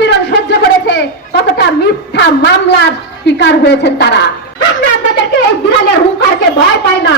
নিপীড়ন সহ্য করেছে, কতটা মিথ্যা মামলার শিকার হয়েছেন তারা। আমরা আপনাদেরকে এই বিড়ালের হুঙ্কারকে ভয় পাই না।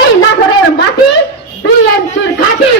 এই নাগরের মাটি বিএনপির ঘাঁটি,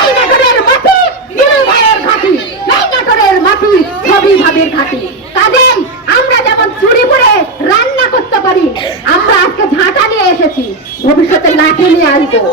এই নাগরের মাটি নীলু ভাইয়ের ঘাঁটি, এই নাগরের মাটি ছবি ভাবির ঘাঁটি। কাজেই আমরা যেমন চুরি করে রান্না করতে পারি, আমরা আজকে ঝাঁটা নিয়ে এসেছি, ভবিষ্যতে লাঠি নিয়ে আসবো।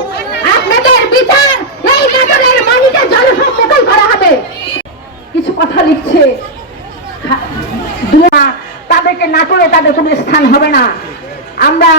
আপনাদের বিচার এই নাগরের মাটিতে জনসম্মুখীন করা হবে। কিছু কথা লিখছে, তাদেরকে না করে তাদের কোনো স্থান হবে না। আমরা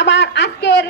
আবার আজকের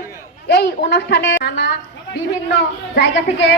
এই অনুষ্ঠানে নানা বিভিন্ন জায়গা থেকে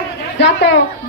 যত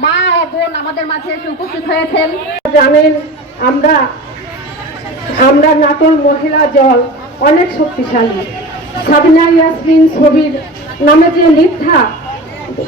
মা ও বোন আমাদের মাঝে এসে উপস্থিত হয়েছেন। জানেন আমরা নাটোর মহিলা দল অনেক শক্তিশালী। সাবিনা ইয়াসমিন ছবির নামে যে মিথ্যা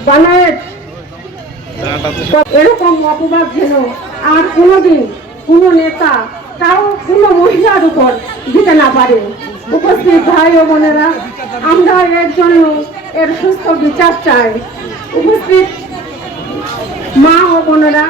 বানায়, এরকম অপবাদ যেন আর কোনোদিন কোনো নেতা তাও কোনো মহিলার উপর দিতে না পারে। উপস্থিত ভাই ও বোনেরা, আমরা এর জন্য এর সুস্থ বিচার চাই। উপস্থিত মা ও বোনেরা,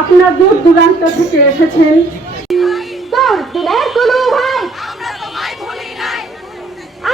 আপনারা দূর দূরান্ত থেকে এসেছেন।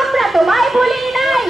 আমরা তোমায় ভুলি নাই।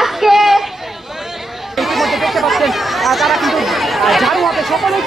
আজকে তারা কিন্তু ঝাড়ু হাতে সকলেই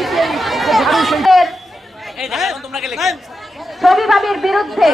ছবি ভাবির বিরুদ্ধে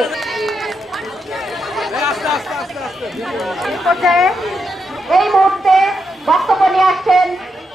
এই মুহূর্তে বক্তব্য নিয়ে আসছেন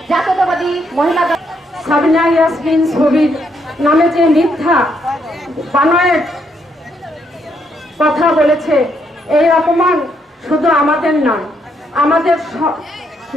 জাতীয়তাবাদী মহিলা দল। সাবিনা ইয়াসমিন ছবির নামে যে মিথ্যা বানায় কথা বলেছে, এই অপমান শুধু আমাদের নয়, আমাদের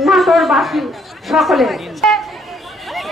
নাটোরবাসী সকলে।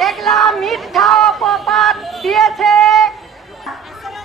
এগুলা মিথ্যা অপবাদ দিয়েছে।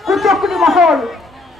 কুচক্রী মহল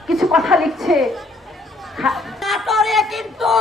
কিছু কথা লিখছে, নাটোরে কিন্তু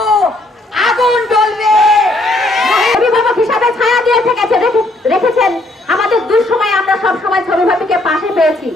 আগুন জ্বলবে। অভিভাবক হিসাবে ছায়া দিয়ে রেখেছেন আমাদের দুঃসময়ে। আমরা সব সময় ছবি ভাবিকে পাশে পেয়েছি।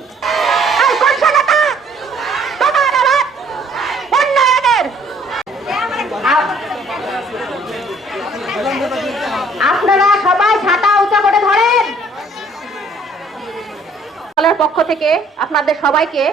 পক্ষ থেকে আপনাদের সবাইকে,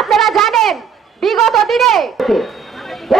আপনারা জানেন বিগত দিনে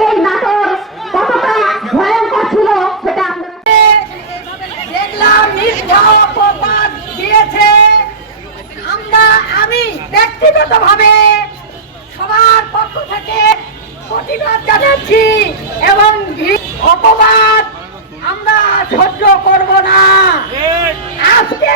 এই নাটোর কতটা ভয়ঙ্কর ছিল সেটা আপনারা দেখলাম নিষ্ঠপবাদ দিয়েছে। আমি ব্যক্তিগতভাবে সবার পক্ষ থেকে প্রতিবাদ জানাচ্ছি এবং অপবাদ আমরা সহ্য করব না। আজকে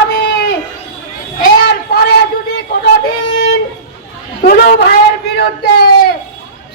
আমি এরপরে যদি কোনোদিন দুলু ভাইয়ের বিরুদ্ধে,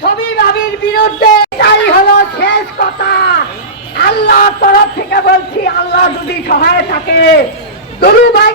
ছবি ভাবির বিরুদ্ধে, এটাই হলো শেষ কথা। আল্লাহর তরফ থেকে বলছি, আল্লাহ যদি সহায় থাকে, দুলু ভাই